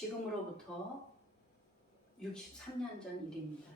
지금으로부터 63년 전 일입니다.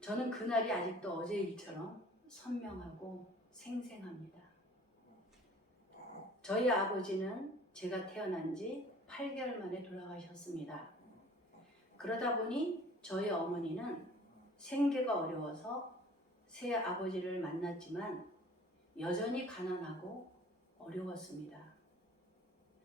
저는 그날이 아직도 어제 일처럼 선명하고 생생합니다. 저희 아버지는 제가 태어난 지 8개월 만에 돌아가셨습니다. 그러다 보니 저희 어머니는 생계가 어려워서 새 아버지를 만났지만 여전히 가난하고 어려웠습니다.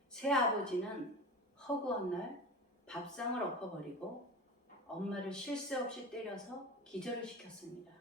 새 아버지는 허구한 날 밥상을 엎어버리고 엄마를 쉴 새 없이 때려서 기절을 시켰습니다.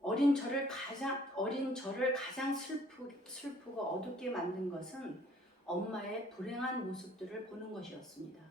어린 저를 가장 슬프고 어둡게 만든 것은 엄마의 불행한 모습들을 보는 것이었습니다.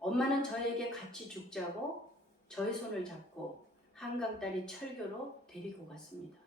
엄마는 저에게 같이 죽자고 저의 손을 잡고 한강다리 철교로 데리고 갔습니다.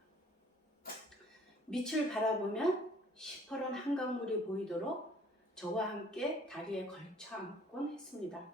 밑을 바라보면 시퍼런 한강물이 보이도록 저와 함께 다리에 걸쳐 앉곤 했습니다.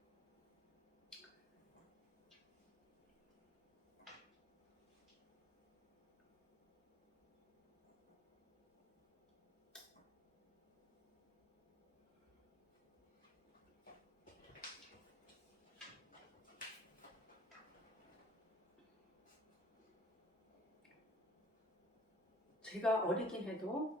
제가 어리긴 해도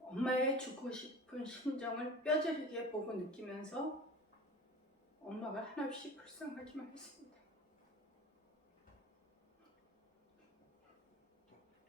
엄마의 죽고 싶은 심정을 뼈저리게 보고 느끼면서 엄마가 한없이 불쌍하기만 했습니다.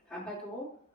아마도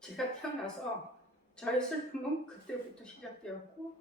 제가 태어나서 저의 슬픔은 그때부터 시작되었고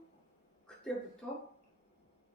그때부터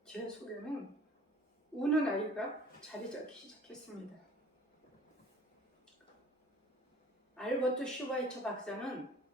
제 속에는 우는 아이가 자리 잡기 시작했습니다. 알버트 슈바이처 박사는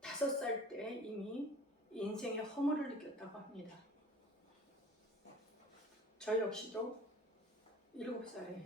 5살 때 이미 인생의 허물을 느꼈다고 합니다. 저 역시도 7살에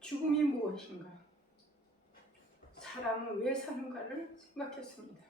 죽음이 무엇인가, 사람은 왜 사는가를 생각했습니다.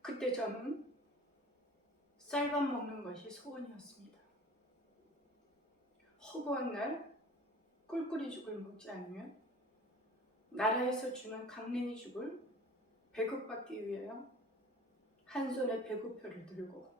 그때 저는 쌀밥 먹는 것이 소원이었습니다. 허구한 날 꿀꿀이 죽을 먹지 않으면 나라에서 주는 강냉이 죽을 배급받기 위하여 한 손에 배급표를 들고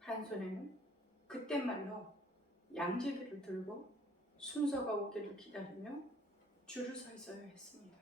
한 손에는 그때 말로 양지기를 들고 순서가 오기를 기다리며 줄을 서 있어야 했습니다.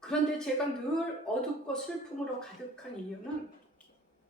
그런데 제가 늘 어둡고 슬픔으로 가득한 이유는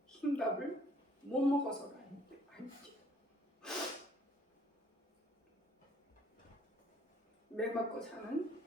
흰밥을 못 먹어서가 아니죠. 매맞고 사는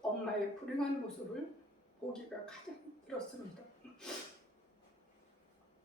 엄마의 불행한 모습을 보기가 가장 힘들었습니다.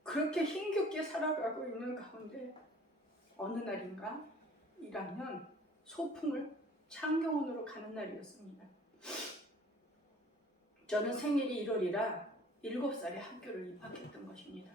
그렇게 힘겹게 살아가고 있는 가운데 어느 날인가 1학년 소풍을 창경원으로 가는 날이었습니다. 저는 생일이 1월이라 7살에 학교를 입학했던 것입니다.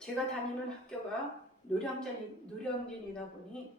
제가 다니는 학교가 노량진이다 보니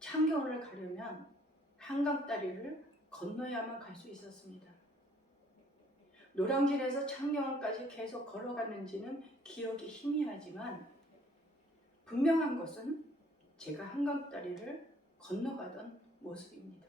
창경원을 가려면 한강다리를 건너야만 갈 수 있었습니다. 노량진에서 창경원까지 계속 걸어갔는지는 기억이 희미하지만 분명한 것은 제가 한강다리를 건너가던 모습입니다.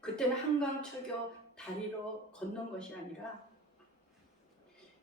그때는 한강철교 다리로 건넌 것이 아니라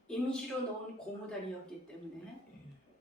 임시로 놓은 고무다리였기 때문에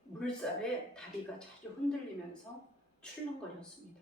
물살에 다리가 자주 흔들리면서 출렁거렸습니다.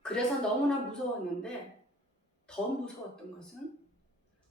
그래서 너무나 무서웠는데 더 무서웠던 것은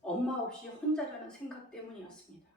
엄마 없이 혼자라는 생각 때문이었습니다.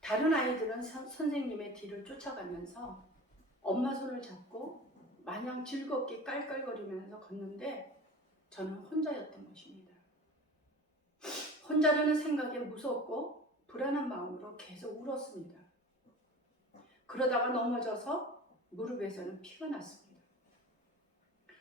다른 아이들은 선생님의 뒤를 쫓아가면서 엄마 손을 잡고 마냥 즐겁게 깔깔거리면서 걷는데 저는 혼자였던 것입니다. 혼자라는 생각에 무섭고 불안한 마음으로 계속 울었습니다. 그러다가 넘어져서 무릎에서는 피가 났습니다.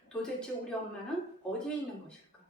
도대체 우리 엄마는 어디에 있는 것일까?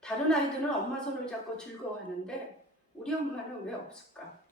다른 아이들은 엄마 손을 잡고 즐거워하는데 우리 엄마는 왜 없을까?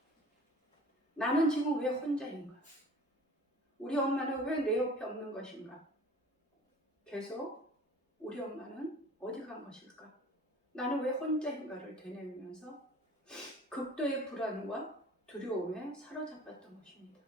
나는 지금 왜 혼자인가? 우리 엄마는 왜 내 옆에 없는 것인가? 계속 우리 엄마는 어디 간 것일까? 나는 왜 혼자인가를 되뇌면서 극도의 불안과 두려움에 사로잡혔던 것입니다.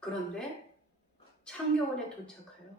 그런데 창교원에 도착하여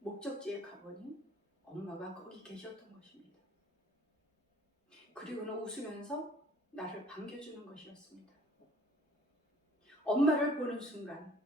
목적지에 가보니 엄마가 거기 계셨던 것입니다. 그리고는 웃으면서 나를 반겨주는 것이었습니다. 엄마를 보는 순간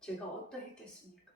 제가 어떠했겠습니까?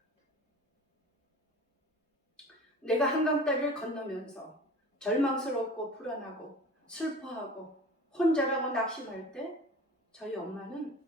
내가 한강다리를 건너면서 절망스럽고 불안하고 슬퍼하고 혼자라고 낙심할 때 저희 엄마는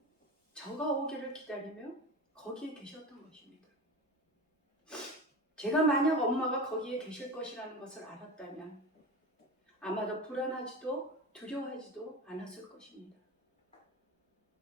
저가 오기를 기다리며 거기에 계셨던 것입니다. 제가 만약 엄마가 거기에 계실 것이라는 것을 알았다면 아마도 불안하지도 두려워하지도 않았을 것입니다.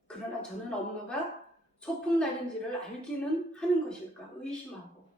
그러나 저는 엄마가 소풍날인지를 알기는 하는 것일까 의심하고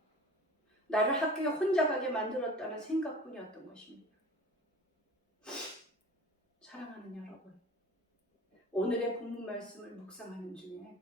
나를 학교에 혼자 가게 만들었다는 생각뿐이었던 것입니다. 사랑하는 여러분, 오늘의 본문 말씀을 묵상하는 중에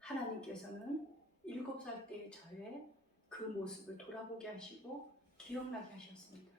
하나님께서는 7살 때의 저의 그 모습을 돌아보게 하시고 기억나게 하셨습니다.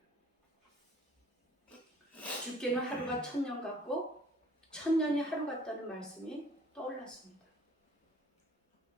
주께는 하루가 1000년 같고 1000년이 하루 같다는 말씀이 떠올랐습니다.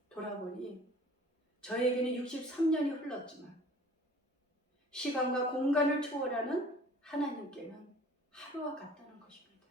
돌아보니 저에게는 63년이 흘렀지만 시간과 공간을 초월하는 하나님께는 하루와 같다는 것입니다.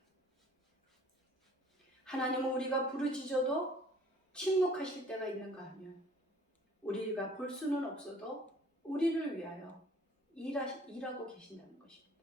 하나님은 우리가 부르짖어도 침묵하실 때가 있는가 하면 우리가 볼 수는 없어도 우리를 위하여 일하고 계신다는 것입니다.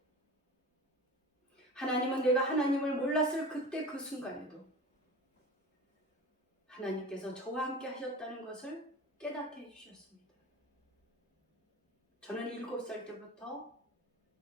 하나님은 내가 하나님을 몰랐을 그때 그 순간에도 하나님께서 저와 함께 하셨다는 것을 깨닫게 해주셨습니다. 저는 7살 때부터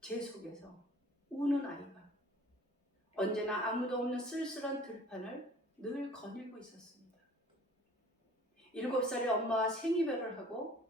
제 속에서 우는 아이가 언제나 아무도 없는 쓸쓸한 들판을 늘 거닐고 있었습니다. 7살에 엄마와 생이별을 하고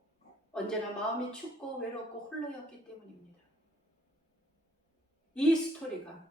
언제나 마음이 춥고 외롭고 홀로였기 때문입니다. 이 스토리가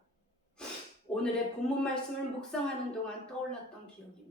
오늘의 본문 말씀을 묵상하는 동안 떠올랐던 기억입니다.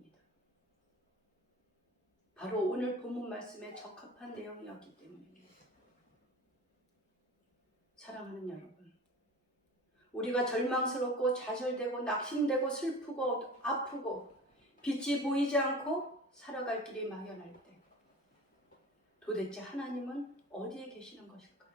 바로 오늘 본문 말씀에 적합한 내용이었기 때문입니다. 사랑하는 여러분, 우리가 절망스럽고 좌절되고 낙심되고 슬프고 아프고 빛이 보이지 않고 살아갈 길이 막연할 때 도대체 하나님은 어디에 계시는 것일까요?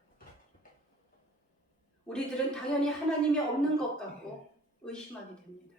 우리들은 당연히 하나님이 없는 것 같고 의심하게 됩니다.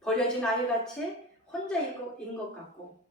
버려진 아이같이 혼자인 것 같고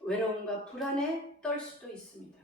외로움과 불안에 떨 수도 있습니다.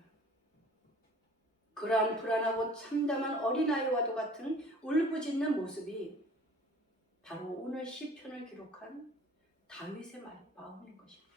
그러한 불안하고 참담한 어린아이와도 같은 울부짖는 모습이 바로 오늘 시편을 기록한 다윗의 마음인 것입니다.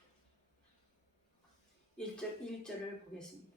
1절을 보겠습니다.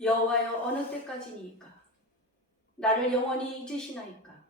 여호와여 어느 때까지니이까? 나를 영원히 잊으시나이까?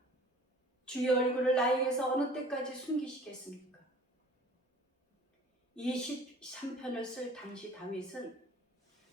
주의 얼굴을 나에게서 어느 때까지 숨기시겠습니까? 이 13편을 쓸 당시 다윗은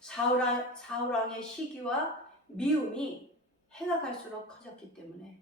사울왕의 시기와 미움이 해가 갈수록 커졌기 때문에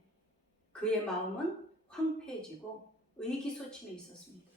그의 마음은 황폐해지고 의기소침해 있었습니다.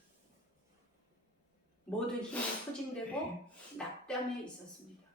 모든 힘이 소진되고 낙담해 있었습니다.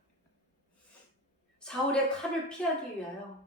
사울의 칼을 피하기 위하여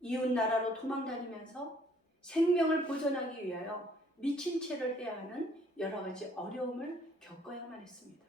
이웃 나라로 도망다니면서 생명을 보존하기 위하여 미친 채를 해야 하는 여러 가지 어려움을 겪어야만 했습니다.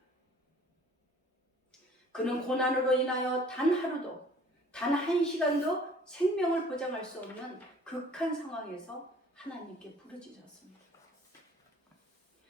그는 고난으로 인하여 단 하루도, 단 한 시간도 생명을 보장할 수 없는 극한 상황에서 하나님께 부르짖었습니다.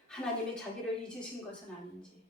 하나님이 자기를 잊으신 것은 아닌지,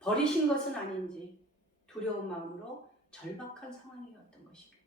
버리신 것은 아닌지 두려운 마음으로 절박한 상황이었던 것입니다.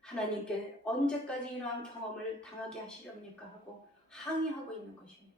하나님께 언제까지 이러한 경험을 당하게 하시렵니까 하고 항의하고 있는 것입니다.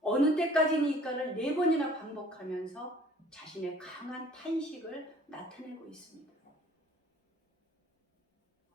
어느 때까지니까를 4번이나 반복하면서 자신의 강한 탄식을 나타내고 있습니다.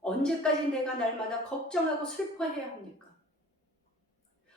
언제까지 내가 날마다 걱정하고 슬퍼해야 합니까?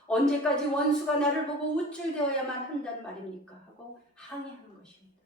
언제까지 원수가 나를 보고 우쭐대어야만 한단 말입니까? 하고 항의하는 것입니다.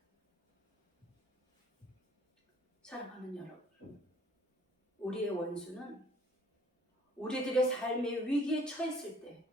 사랑하는 여러분, 우리의 원수는 우리들의 삶의 위기에 처했을 때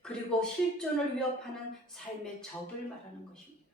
그리고 실존을 위협하는 삶의 적을 말하는 것입니다.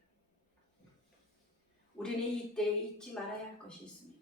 우리는 이때에 잊지 말아야 할 것이 있습니다.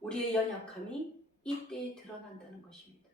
우리의 연약함이 이때에 드러난다는 것입니다.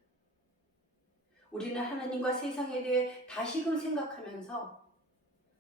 우리는 하나님과 세상에 대해 다시금 생각하면서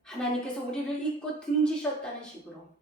하나님께서 우리를 잊고 등지셨다는 식으로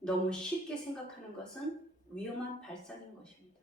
너무 쉽게 생각하는 것은 위험한 발상인 것입니다.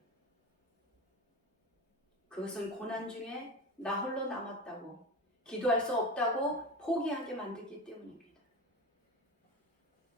그것은 고난 중에 나 홀로 남았다고, 기도할 수 없다고 포기하게 만들기 때문입니다.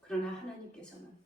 그러나 하나님께서는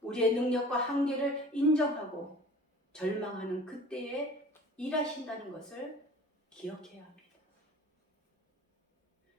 우리의 능력과 한계를 인정하고 절망하는 그때에 일하신다는 것을 기억해야 합니다.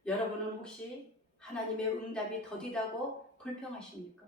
여러분은 혹시 하나님의 응답이 더디다고 불평하십니까?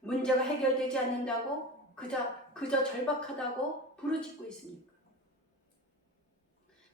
문제가 해결되지 않는다고 그저 절박하다고 부르짖고 있습니까?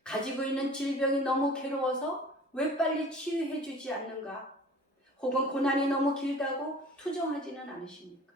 가지고 있는 질병이 너무 괴로워서 왜 빨리 치유해 주지 않는가? 혹은 고난이 너무 길다고 투정하지는 않으십니까?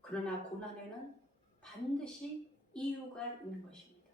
그러나 고난에는 반드시 이유가 있는 것입니다.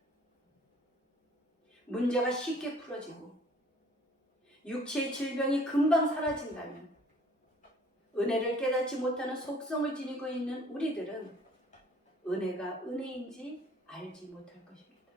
문제가 쉽게 풀어지고 육체의 질병이 금방 사라진다면 은혜를 깨닫지 못하는 속성을 지니고 있는 우리들은 은혜가 은혜인지 알지 못할 것입니다.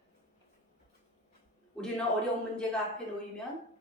우리는 어려운 문제가 앞에 놓이면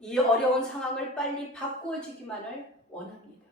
이 어려운 상황을 빨리 바꾸어지기만을 원합니다.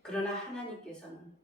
그러나 하나님께서는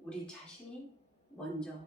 우리 자신이 먼저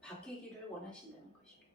바뀌기를 원하신다는 것입니다.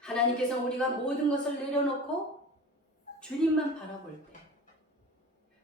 하나님께서 우리가 모든 것을 내려놓고 주님만 바라볼 때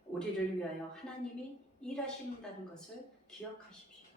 우리를 위하여 하나님이 일하신다는 것을 기억하십시오.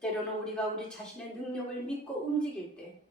때로는 우리가 우리 자신의 능력을 믿고 움직일 때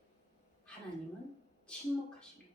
하나님은 침묵하십니다.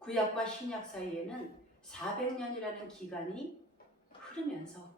구약과 신약 사이에는 400년이라는 기간이 흐르면서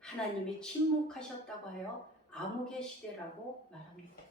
하나님이 침묵하셨다고 하여 암흑의 시대라고 말합니다.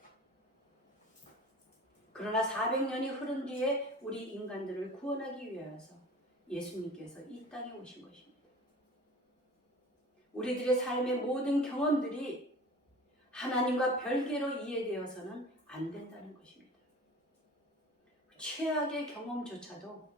그러나 400년이 흐른 뒤에 우리 인간들을 구원하기 위하여서 예수님께서 이 땅에 오신 것입니다. 우리들의 삶의 모든 경험들이 하나님과 별개로 이해되어서는 안 된다는 것입니다. 최악의 경험조차도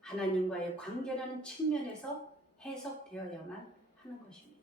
하나님과의 관계라는 측면에서 해석되어야만 하는 것입니다.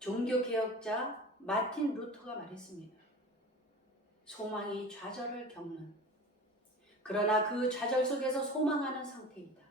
종교개혁자 마틴 루터가 말했습니다. 소망이 좌절을 겪는, 그러나 그 좌절 속에서 소망하는 상태이다.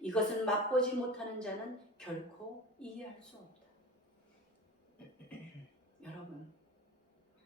이것은 맛보지 못하는 자는 결코 이해할 수 없다. 여러분,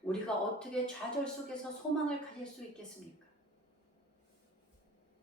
우리가 어떻게 좌절 속에서 소망을 가질 수 있겠습니까?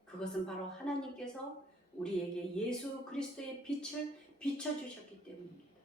그것은 바로 하나님께서 우리에게 예수 그리스도의 빛을 비춰주셨기 때문입니다.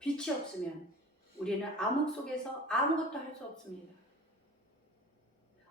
빛이 없으면 우리는 암흑 속에서 아무것도 할 수 없습니다.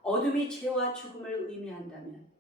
어둠이 죄와 죽음을 의미한다면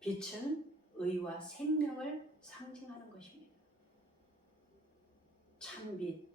빛은 의와 생명을 상징하는 것입니다. 참빛,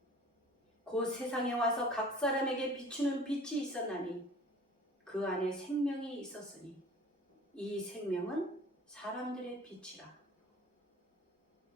곧 세상에 와서 각 사람에게 비추는 빛이 있었나니 그 안에 생명이 있었으니 이 생명은 사람들의 빛이라.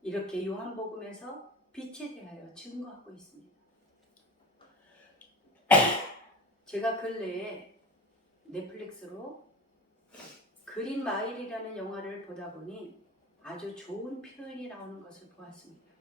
이렇게 요한복음에서 빛에 대하여 증거하고 있습니다. 제가 근래에 넷플릭스로 그린 마일이라는 영화를 보다 보니 아주 좋은 표현이 나오는 것을 보았습니다.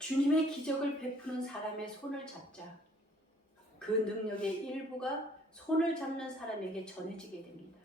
주님의 기적을 베푸는 사람의 손을 잡자 그 능력의 일부가 손을 잡는 사람에게 전해지게 됩니다.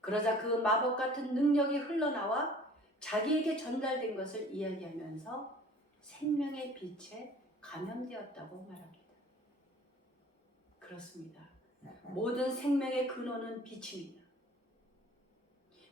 그러자 그 마법 같은 능력이 흘러나와 자기에게 전달된 것을 이야기하면서 생명의 빛에 감염되었다고 말합니다. 그렇습니다. 모든 생명의 근원은 빛입니다.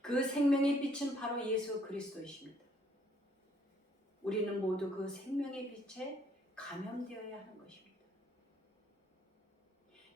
그 생명의 빛은 바로 예수 그리스도이십니다. 우리는 모두 그 생명의 빛에 감염되어야 하는 것입니다.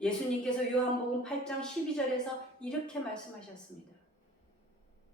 예수님께서 요한복음 8장 12절에서 이렇게 말씀하셨습니다.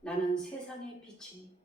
나는 세상의 빛이니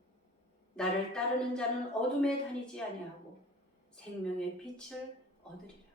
나를 따르는 자는 어둠에 다니지 아니하고 생명의 빛을 얻으리라.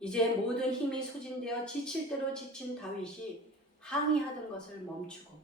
이제 모든 힘이 소진되어 지칠 대로 지친 다윗이 항의하던 것을 멈추고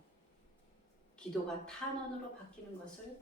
기도가 탄원으로 바뀌는 것을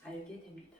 알게 됩니다.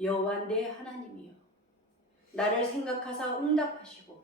여호와 내 하나님이여 나를 생각하사 응답하시고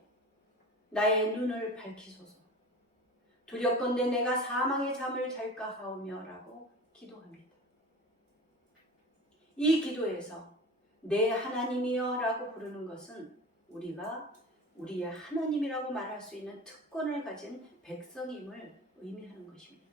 나의 눈을 밝히소서. 두렵건대 내가 사망의 잠을 잘까 하오며 라고 기도합니다. 이 기도에서 내 하나님이여 라고 부르는 것은 우리가 우리의 하나님이라고 말할 수 있는 특권을 가진 백성임을 의미하는 것입니다.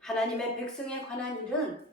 하나님의 백성에 관한 일은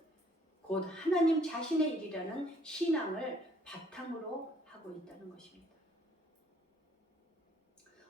곧 하나님 자신의 일이라는 신앙을 바탕으로 하고 있다는 것입니다.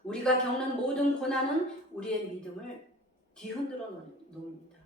우리가 겪는 모든 고난은 우리의 믿음을 뒤흔들어 놓습니다.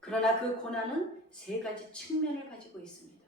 그러나 그 고난은 세 가지 측면을 가지고 있습니다.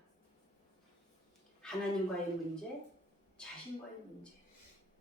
하나님과의 문제, 자신과의 문제,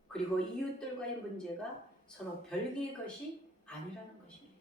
그리고 이웃들과의 문제가 서로 별개의 것이 아니라는 것입니다.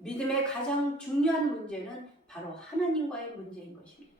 믿음의 가장 중요한 문제는 바로 하나님과의 문제인 것입니다.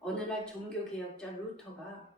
어느 날 종교개혁자 루터가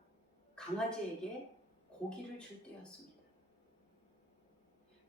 강아지에게 고기를 줄 때였습니다.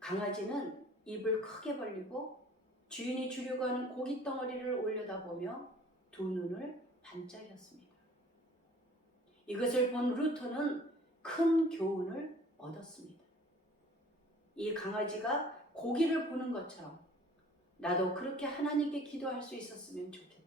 강아지는 입을 크게 벌리고 주인이 주려고 하는 고기 덩어리를 올려다보며 두 눈을 반짝였습니다. 이것을 본 루터는 큰 교훈을 얻었습니다. 이 강아지가 고기를 보는 것처럼 나도 그렇게 하나님께 기도할 수 있었으면 좋겠다.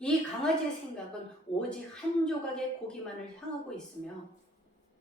이 강아지의 생각은 오직 한 조각의 고기만을 향하고 있으며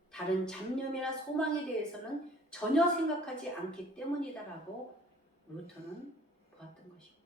다른 잡념이나 소망에 대해서는 전혀 생각하지 않기 때문이다라고 루터는 보았던 것입니다.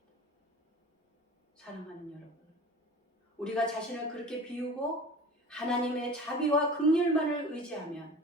사랑하는 여러분, 우리가 자신을 그렇게 비우고 하나님의 자비와 긍휼만을 의지하면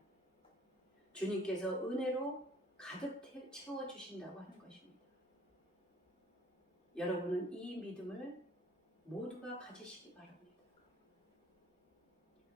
주님께서 은혜로 가득 채워주신다고 하는 것입니다. 여러분은 이 믿음을 모두가 가지시기 바랍니다.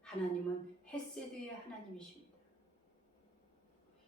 하나님은 헤세드의 하나님이십니다.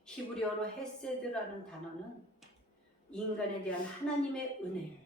히브리어로 헤세드라는 단어는 인간에 대한 하나님의 은혜,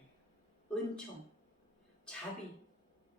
은총, 자비,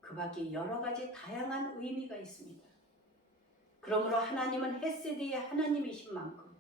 그 밖에 여러 가지 다양한 의미가 있습니다. 그러므로 하나님은 헤세드의 하나님이신 만큼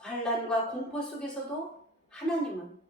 환난과 공포 속에서도 하나님은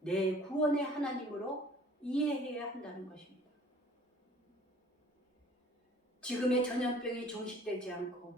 내 구원의 하나님으로 이해해야 한다는 것입니다. 지금의 전염병이 종식되지 않고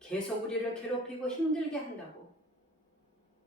계속 우리를 괴롭히고 힘들게 한다고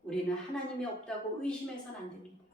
우리는 하나님이 없다고 의심해서는 안 됩니다.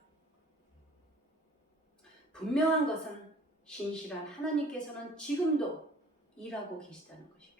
분명한 것은 신실한 하나님께서는 지금도 일하고 계시다는 것입니다.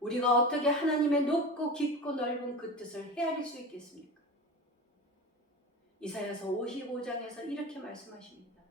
우리가 어떻게 하나님의 높고 깊고 넓은 그 뜻을 헤아릴 수 있겠습니까? 이사야서 55장에서 이렇게 말씀하십니다.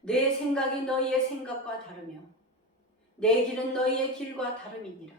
내 생각이 너희의 생각과 다르며 내 길은 너희의 길과 다름이니라.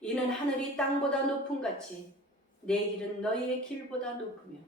이는 하늘이 땅보다 높음 같이 내 길은 너희의 길보다 높으며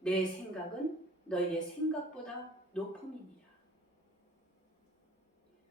내 생각은 너희의 생각보다 높음이니라.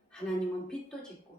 하나님은 빛도 짓고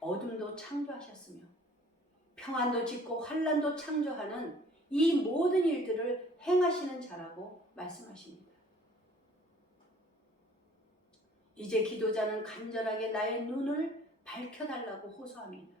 어둠도 창조하셨으며 평안도 짓고 환난도 창조하는 이 모든 일들을 행하시는 자라고 말씀하십니다. 이제 기도자는 간절하게 나의 눈을 밝혀달라고 호소합니다.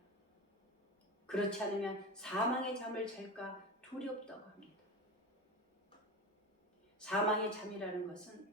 그렇지 않으면 사망의 잠을 잘까 두렵다고 합니다. 사망의 잠이라는 것은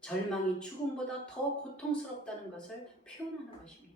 절망이 죽음보다 더 고통스럽다는 것을 표현하는 것입니다.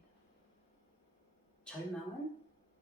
절망은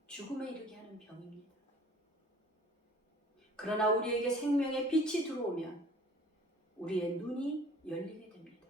죽음에 이르게 하는 병입니다. 그러나 우리에게 생명의 빛이 들어오면 우리의 눈이 열리게 됩니다.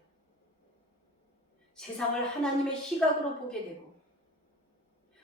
세상을 하나님의 시각으로 보게 되고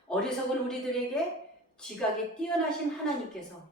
어리석은 우리들에게 지각이 뛰어나신 하나님께서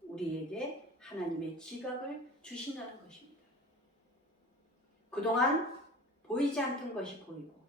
우리에게 하나님의 지각을 주신다는 것입니다. 그동안 보이지 않던 것이 보이고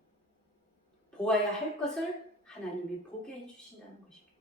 보아야 할 것을 하나님이 보게 해주신다는 것입니다.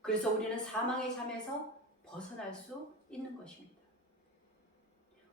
그래서 우리는 사망의 잠에서 벗어날 수 있는 것입니다.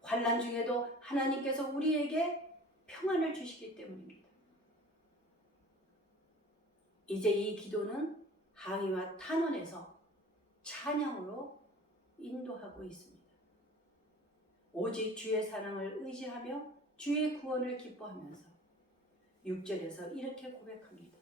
환난 중에도 하나님께서 우리에게 평안을 주시기 때문입니다. 이제 이 기도는 항의와 탄원에서 찬양으로 인도하고 있습니다. 오직 주의 사랑을 의지하며 주의 구원을 기뻐하면서 6절에서 이렇게 고백합니다.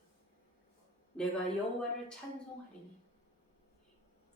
내가 여호와를 찬송하리니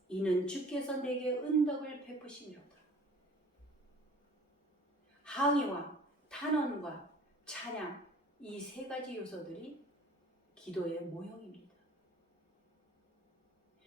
이는 주께서 내게 은덕을 베푸심이로다. 항의와 탄원과 찬양, 이 세 가지 요소들이 기도의 모형입니다.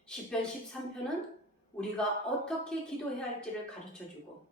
시편 13편은 우리가 어떻게 기도해야 할지를 가르쳐주고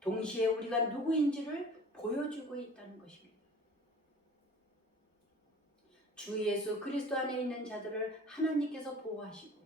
동시에 우리가 누구인지를 보여주고 있다는 것입니다. 주 예수 그리스도 안에 있는 자들을 하나님께서 보호하시고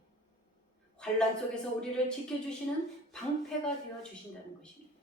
환난 속에서 우리를 지켜주시는 방패가 되어 주신다는 것입니다.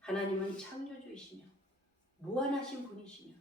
하나님은 창조주이시며 무한하신 분이시며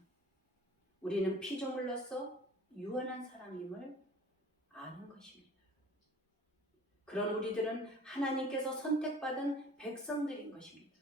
우리는 피조물로서 유한한 사람임을 아는 것입니다. 그런 우리들은 하나님께서 선택받은 백성들인 것입니다.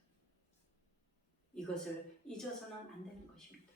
이것을 잊어서는 안 되는 것입니다.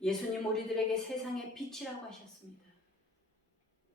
예수님 우리들에게 세상의 빛이라고 하셨습니다.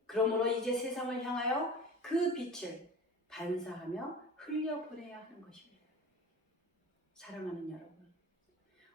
그러므로 이제 세상을 향하여 그 빛을 반사하며 흘려보내야 하는 것입니다. 사랑하는 여러분,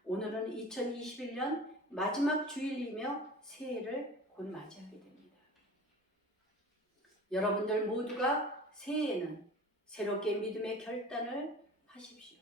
오늘은 2021년 마지막 주일이며 새해를 곧 맞이하게 됩니다. 여러분들 모두가 새해에는 새롭게 믿음의 결단을 하십시오.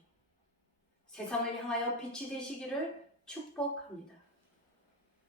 세상을 향하여 빛이 되시기를 축복합니다.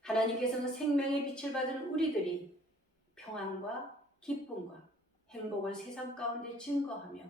하나님께서는 생명의 빛을 받은 우리들이 평안과 기쁨과 행복을 세상 가운데 증거하며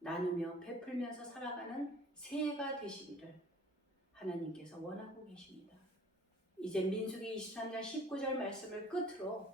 나누며 베풀면서 살아가는 새해가 되시기를 하나님께서 원하고 계십니다. 이제 민수기 23장 19절 말씀을 끝으로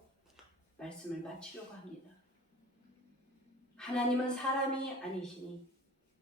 말씀을 마치려고 합니다. 하나님은 사람이 아니시니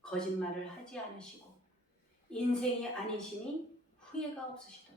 거짓말을 하지 않으시고 인생이 아니시니 후회가 없으시도다.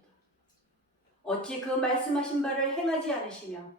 어찌 그 말씀하신 바를 행하지 않으시며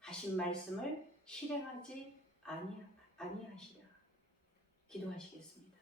하신 말씀을 실행하지 아니하시랴. 기도하시겠습니다.